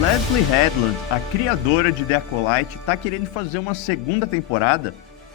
Leslie Headland, a criadora de The Acolyte, tá querendo fazer uma segunda temporada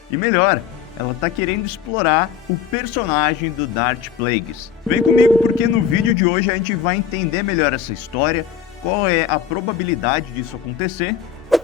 e melhor, ela tá querendo explorar o personagem do Darth Plagueis. Vem comigo porque no vídeo de hoje a gente vai entender melhor essa história, qual é a probabilidade disso acontecer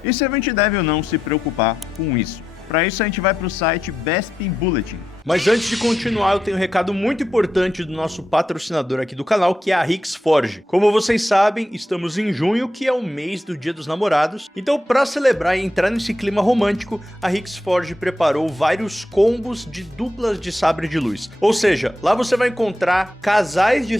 e se a gente deve ou não se preocupar com isso. Para isso a gente vai para o site Bespin Bulletin. Mas antes de continuar, eu tenho um recado muito importante do nosso patrocinador aqui do canal, que é a Rix Forge. Como vocês sabem, estamos em junho, que é o mês do Dia dos Namorados. Então, para celebrar e entrar nesse clima romântico, a Rix Forge preparou vários combos de duplas de sabre de luz. Ou seja, lá você vai encontrar casais de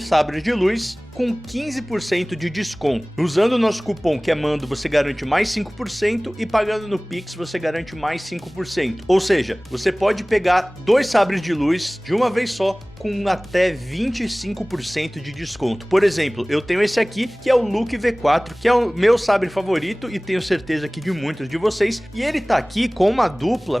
sabre de luz com 15% de desconto. Usando o nosso cupom que é MANDO, você garante mais 5% e pagando no Pix você garante mais 5%. Ou seja, você pode pegar dois sabres de luz de uma vez só com até 25% de desconto. Por exemplo, eu tenho esse aqui que é o Luke V4, que é o meu sabre favorito e tenho certeza que de muitos de vocês. E ele tá aqui com uma dupla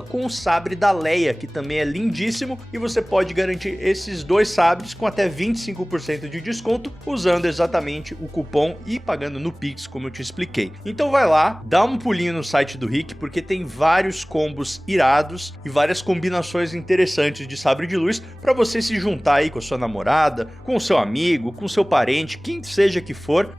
com o sabre da Leia, que também é lindíssimo e você pode garantir esses dois sabres com até 25% de desconto usando exatamente o cupom e pagando no Pix, como eu te expliquei. Então vai lá, dá um pulinho no site do Rick, porque tem vários combos irados e várias combinações interessantes de sabre de luz para você se juntar aí com a sua namorada, com o seu amigo, com o seu parente, quem seja que for,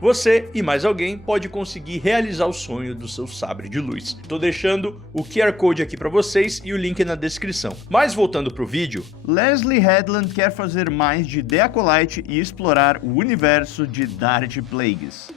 você e mais alguém pode conseguir realizar o sonho do seu sabre de luz. Tô deixando o QR Code aqui para vocês e o link na descrição. Mas voltando pro vídeo, Leslie Headland quer fazer mais de The Acolyte e explorar o universo de Darth Plagueis.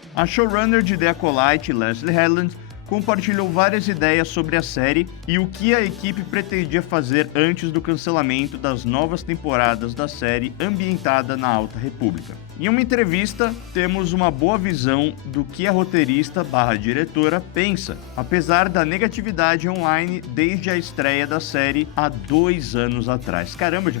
A showrunner de The Acolyte, Leslie Headland, compartilhou várias ideias sobre a série e o que a equipe pretendia fazer antes do cancelamento das novas temporadas da série ambientada na Alta República. Em uma entrevista, temos uma boa visão do que a roteirista/diretora pensa, apesar da negatividade online desde a estreia da série há 2 anos atrás. Caramba, já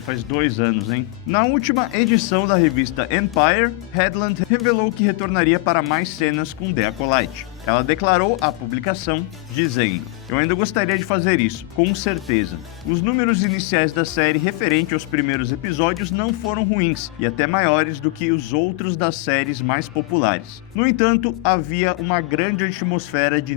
faz 2 anos, hein? Na última edição da revista Empire, Headland revelou que retornaria para mais cenas com The Acolyte. Ela declarou à publicação, dizendo: "Eu ainda gostaria de fazer isso, com certeza. Os números iniciais da série referente aos primeiros episódios não foram ruins, e até maiores do que os outros das séries mais populares. No entanto, havia uma grande atmosfera de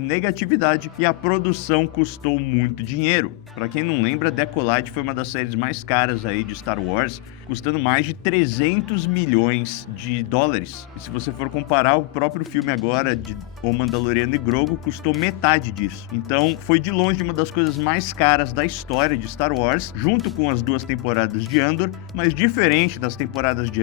negatividade e a produção custou muito dinheiro." Para quem não lembra, The Acolyte foi uma das séries mais caras aí de Star Wars, custando mais de 300 milhões de dólares. E se você for comparar, o próprio filme agora de O Mandaloriano e Grogu custou metade disso. Então, foi de longe uma das coisas mais caras da história de Star Wars, junto com as 2 temporadas de Andor, mas diferente das temporadas de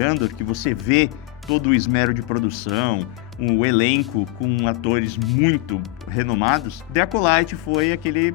Andor, que você vê todo o esmero de produção, um elenco com atores muito renomados, The Acolyte foi aquele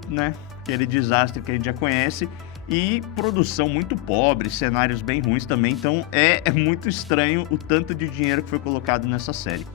desastre que a gente já conhece, e produção muito pobre, cenários bem ruins também, então é muito estranho o tanto de dinheiro que foi colocado nessa série.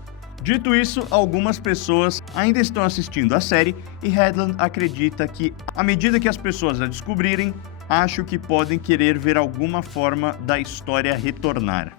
Dito isso, algumas pessoas ainda estão assistindo a série e Headland acredita que, à medida que as pessoas a descobrirem, acho que podem querer ver alguma forma da história retornar.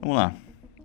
Vamos lá.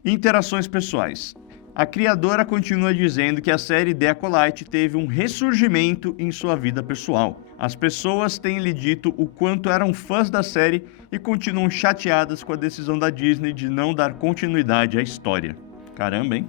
Interações pessoais. A criadora continua dizendo que a série The Acolyte teve um ressurgimento em sua vida pessoal. As pessoas têm lhe dito o quanto eram fãs da série e continuam chateadas com a decisão da Disney de não dar continuidade à história. Caramba, hein?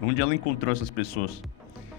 Onde ela encontrou essas pessoas?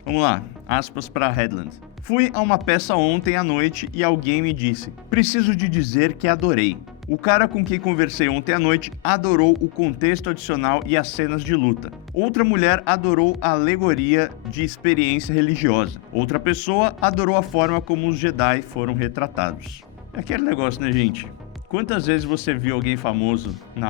Vamos lá, aspas para Headland. "Fui a uma peça ontem à noite e alguém me disse: 'Preciso de dizer que adorei.' O cara com quem conversei ontem à noite adorou o contexto adicional e as cenas de luta. Outra mulher adorou a alegoria de experiência religiosa. Outra pessoa adorou a forma como os Jedi foram retratados." É aquele negócio, né, gente? Quantas vezes você viu alguém famoso na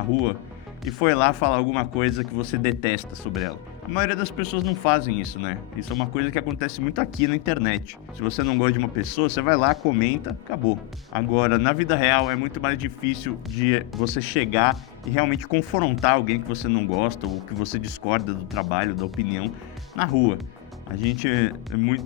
rua e foi lá falar alguma coisa que você detesta sobre ela? A maioria das pessoas não fazem isso, né? Isso é uma coisa que acontece muito aqui na internet. Se você não gosta de uma pessoa, você vai lá, comenta, acabou. Agora, na vida real, é muito mais difícil de você chegar e realmente confrontar alguém que você não gosta ou que você discorda do trabalho, da opinião, na rua. A gente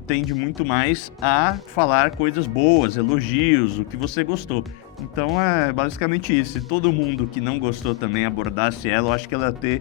tende muito mais a falar coisas boas, elogios, o que você gostou. Então é basicamente isso. Se todo mundo que não gostou também abordasse ela, eu acho que ela ia ter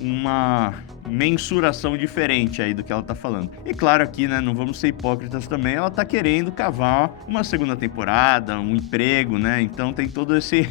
uma mensuração diferente aí do que ela tá falando. E claro aqui, né, não vamos ser hipócritas também, ela tá querendo cavar uma segunda temporada, um emprego, né, então tem todo esse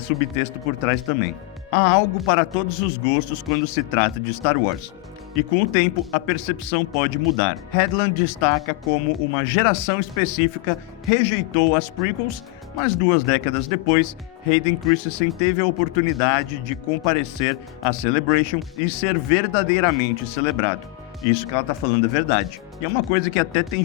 subtexto por trás também. há algo para todos os gostos quando se trata de Star Wars. E com o tempo, a percepção pode mudar. Headland destaca como uma geração específica rejeitou as prequels, mas 2 décadas depois, Hayden Christensen teve a oportunidade de comparecer à Celebration e ser verdadeiramente celebrado. Isso que ela tá falando é verdade. E é uma coisa que até tem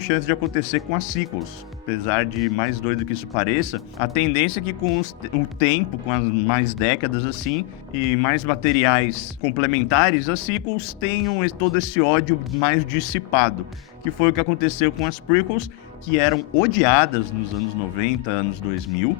chance de acontecer com as sequels. Apesar de mais doido que isso pareça, a tendência é que com o tempo, com as mais décadas assim, e mais materiais complementares, as sequels tenham todo esse ódio mais dissipado, que foi o que aconteceu com as prequels, que eram odiadas nos anos 90, anos 2000,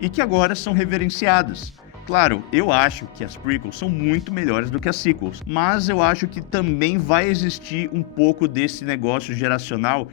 e que agora são reverenciadas. Claro, eu acho que as prequels são muito melhores do que as sequels, mas eu acho que também vai existir um pouco desse negócio geracional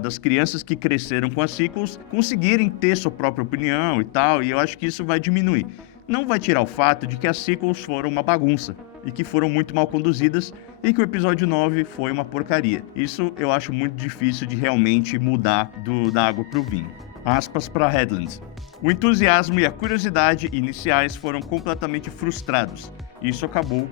das crianças que cresceram com as sequels conseguirem ter sua própria opinião e tal, e eu acho que isso vai diminuir. Não vai tirar o fato de que as sequels foram uma bagunça e que foram muito mal conduzidas e que o episódio 9 foi uma porcaria. Isso eu acho muito difícil de realmente mudar da água pro vinho. Aspas para Headland. O entusiasmo e a curiosidade iniciais foram completamente frustrados. Isso acabou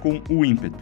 com o ímpeto.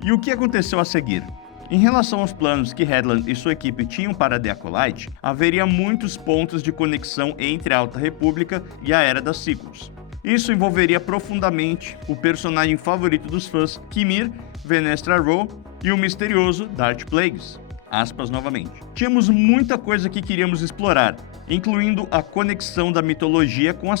E o que aconteceu a seguir? Em relação aos planos que Headland e sua equipe tinham para The Acolyte, haveria muitos pontos de conexão entre a Alta República e a Era das Sequels. Isso envolveria profundamente o personagem favorito dos fãs, Qimir, Venestra Rho e o misterioso Darth Plagueis. Aspas novamente. Tínhamos muita coisa que queríamos explorar, incluindo a conexão da mitologia com as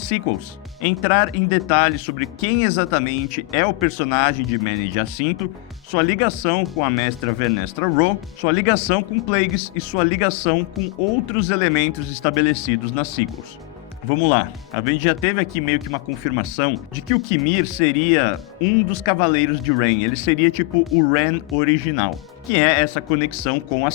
sequels. Entrar em detalhes sobre quem exatamente é o personagem de Manny Jacinto, sua ligação com a mestra Venestra Rho, sua ligação com Plagueis e sua ligação com outros elementos estabelecidos nas sequels. Vamos lá, a gente já teve aqui meio que uma confirmação de que o Qimir seria um dos Cavaleiros de Ren, ele seria tipo o Ren original, que é essa conexão com as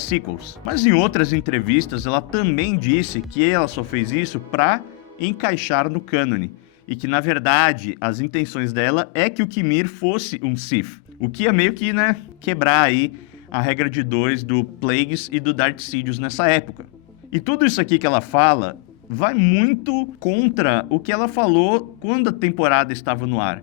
sequels. Mas em outras entrevistas ela também disse que ela só fez isso para encaixar no cânone, e que na verdade as intenções dela é que o Qimir fosse um Sith, o que é meio que, quebrar aí a regra de 2 do Plagueis e do Darth Sidious nessa época. E tudo isso aqui que ela fala vai muito contra o que ela falou quando a temporada estava no ar.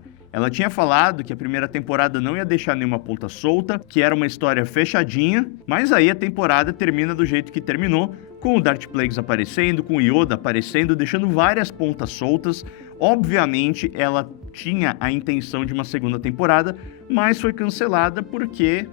Ela tinha falado que a primeira temporada não ia deixar nenhuma ponta solta, que era uma história fechadinha, mas aí a temporada termina do jeito que terminou, com o Darth Plagueis aparecendo, com o Yoda aparecendo, deixando várias pontas soltas. Obviamente, ela tinha a intenção de uma segunda temporada, mas foi cancelada porque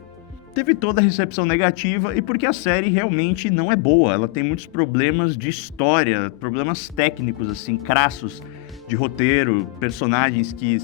teve toda a recepção negativa e porque a série realmente não é boa. Ela tem muitos problemas de história, problemas técnicos, assim, crassos, de roteiro, personagens que,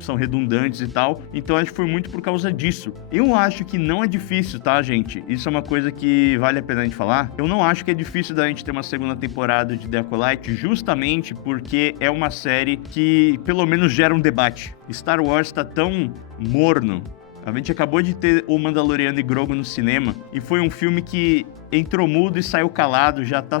são redundantes e tal. Então acho que foi muito por causa disso. Eu acho que não é difícil, tá, gente? Isso é uma coisa que vale a pena a gente falar. Eu não acho que é difícil da gente ter uma segunda temporada de The Acolyte, justamente porque é uma série que pelo menos gera um debate. Star Wars tá tão morno. A gente acabou de ter O Mandaloriano e Grogu no cinema, e foi um filme que entrou mudo e saiu calado, já tá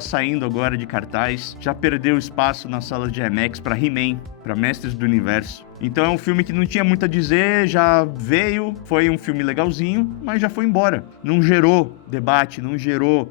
saindo agora de cartaz, já perdeu espaço nas salas de IMAX para He-Man, para Mestres do Universo. Então é um filme que não tinha muito a dizer, já veio, foi um filme legalzinho, mas já foi embora. Não gerou debate, não gerou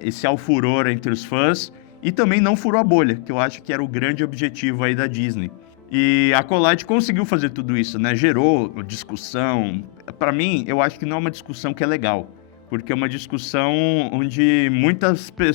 esse alfuror entre os fãs, e também não furou a bolha, que eu acho que era o grande objetivo aí da Disney. E a Acolyte conseguiu fazer tudo isso, Gerou discussão. Pra mim, eu acho que não é uma discussão que é legal, porque é uma discussão onde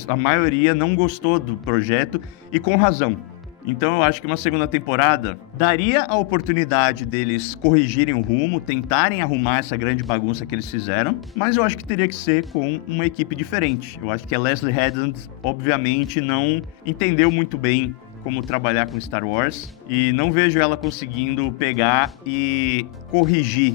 a maioria não gostou do projeto, e com razão. Então eu acho que uma segunda temporada daria a oportunidade deles corrigirem o rumo, tentarem arrumar essa grande bagunça que eles fizeram, mas eu acho que teria que ser com uma equipe diferente. Eu acho que a Leslie Headland, obviamente, não entendeu muito bem como trabalhar com Star Wars, e não vejo ela conseguindo pegar e corrigir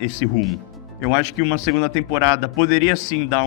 esse rumo. Eu acho que uma segunda temporada poderia sim dar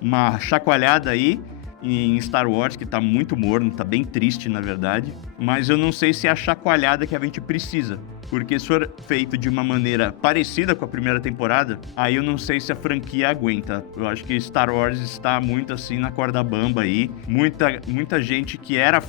uma chacoalhada aí em Star Wars, que tá muito morno, tá bem triste na verdade, mas eu não sei se é a chacoalhada que a gente precisa, porque se for feito de uma maneira parecida com a primeira temporada, aí eu não sei se a franquia aguenta. Eu acho que Star Wars está muito assim na corda bamba aí, muita gente que era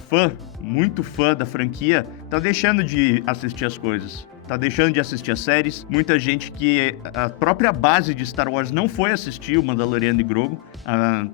muito fã da franquia, tá deixando de assistir as coisas. Tá deixando de assistir as séries, muita gente que a própria base de Star Wars não foi assistir o Mandaloriano e Grogu,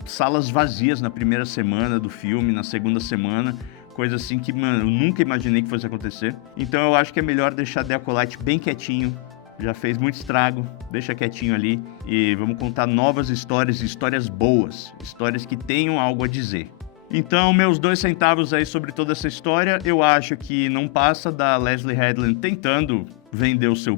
salas vazias na primeira semana do filme, na segunda semana, coisa assim que, mano, eu nunca imaginei que fosse acontecer. Então eu acho que é melhor deixar The Acolyte bem quietinho. Já fez muito estrago, deixa quietinho ali e vamos contar novas histórias, histórias boas, histórias que tenham algo a dizer. Então, meus 2 centavos aí sobre toda essa história, eu acho que não passa da Leslie Headland tentando vender o seu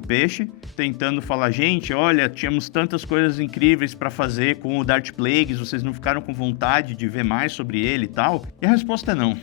peixe, tentando falar, gente, olha, tínhamos tantas coisas incríveis pra fazer com o Dark Plagueis, vocês não ficaram com vontade de ver mais sobre ele e tal? E a resposta é não.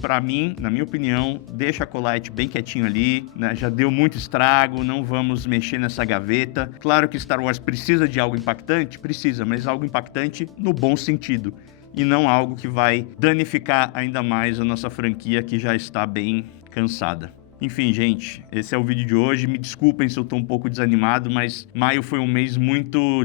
Pra mim, na minha opinião, deixa a Acolyte bem quietinho ali, né? Já deu muito estrago, não vamos mexer nessa gaveta. Claro que Star Wars precisa de algo impactante, precisa, mas algo impactante no bom sentido. E não algo que vai danificar ainda mais a nossa franquia que já está bem cansada. Enfim, gente, esse é o vídeo de hoje. Me desculpem se eu tô um pouco desanimado, mas maio foi um mês muito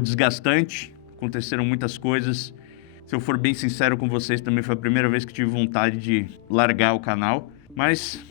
desgastante, aconteceram muitas coisas. Se eu for bem sincero com vocês, também foi a primeira vez que tive vontade de largar o canal. Mas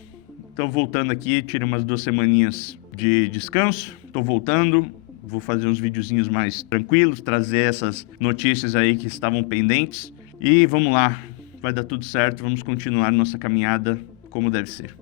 estou voltando aqui, tirei umas 2 semaninhas de descanso. Estou voltando, vou fazer uns videozinhos mais tranquilos, trazer essas notícias aí que estavam pendentes. E vamos lá, vai dar tudo certo, vamos continuar nossa caminhada como deve ser,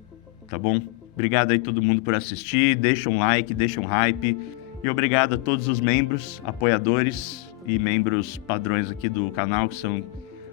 tá bom? Obrigado aí todo mundo por assistir, deixa um like, deixa um hype. E obrigado a todos os membros, apoiadores e membros padrões aqui do canal, que são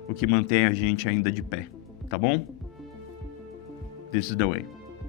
o que mantém a gente ainda de pé, tá bom? This is the way.